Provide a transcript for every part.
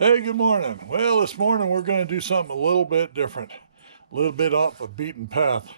Hey, good morning. Well, this morning we're going to do something a little bit different, a little bit off a beaten path,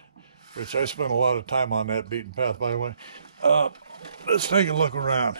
which I spent a lot of time on that beaten path, by the way. Let's take a look around.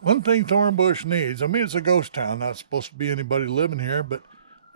One thing Thornbush needs, I mean, it's a ghost town, not supposed to be anybody living here, but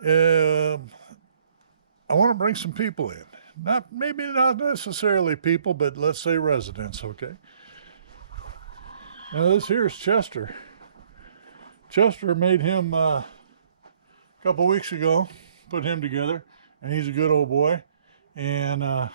I want to bring some people in. Maybe not necessarily people, but let's say residents, okay? Now, this here is Chester. Chester made him a couple weeks ago, put him together, and he's a good old boy. And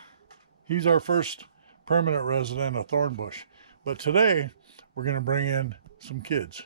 he's our first permanent resident of Thornbush. But today, we're going to bring in some kids,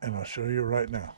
and I'll show you right now.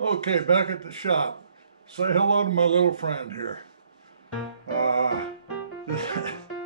Okay, back at the shop. Say hello to my little friend here.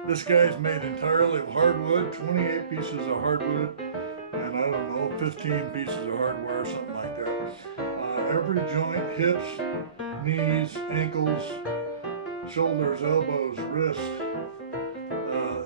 This guy's made entirely of hardwood, 28 pieces of hardwood, and I don't know, 15 pieces of hardware or something like that. Every joint, hips, knees, ankles, shoulders, elbows, wrists,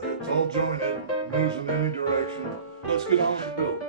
it's all jointed, moves in any direction. Let's get on with the build.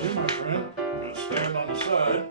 See, my friend, I'm going to stand on the side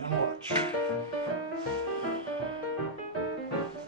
and watch.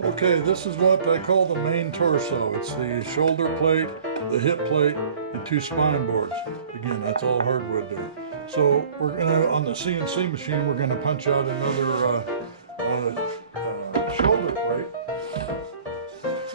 Okay, this is what I call the main torso. It's the shoulder plate, the hip plate, and two spine boards. Again, that's all hardwood there. So we're gonna, on the CNC machine, we're gonna punch out another shoulder plate.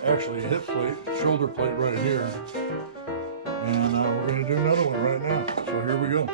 Actually, a hip plate, shoulder plate right here. And we're gonna do another one right now. So here we go.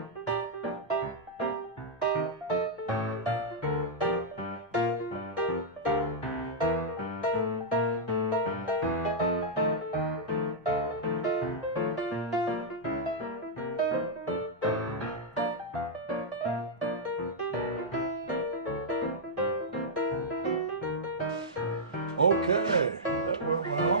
Okay, that went well.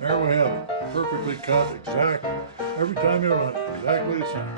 There we have it, perfectly cut, exact. Every time you run it, exactly the same.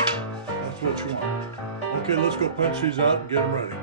That's what you want. Okay, let's go punch these out and get them ready.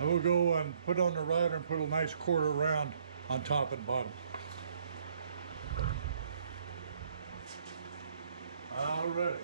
And we'll go and put on the rider and put a nice quarter round on top and bottom. All right.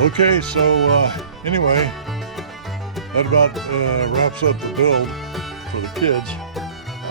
Okay, so anyway, that about wraps up the build for the kids.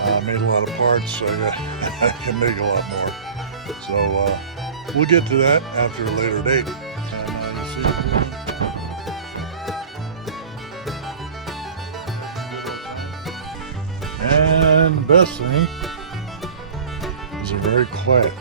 I made a lot of parts. I can make a lot more. So we'll get to that after a later date. And, you see, and best thing is they're very quiet.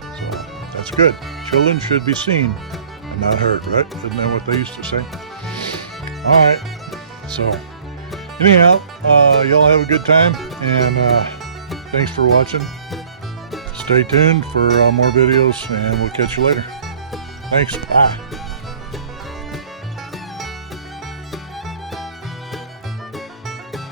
So that's good. Children should be seen and not heard, right? Isn't that what they used to say? All right. So anyhow, y'all have a good time, and thanks for watching. Stay tuned for more videos, and we'll catch you later. Thanks. Bye.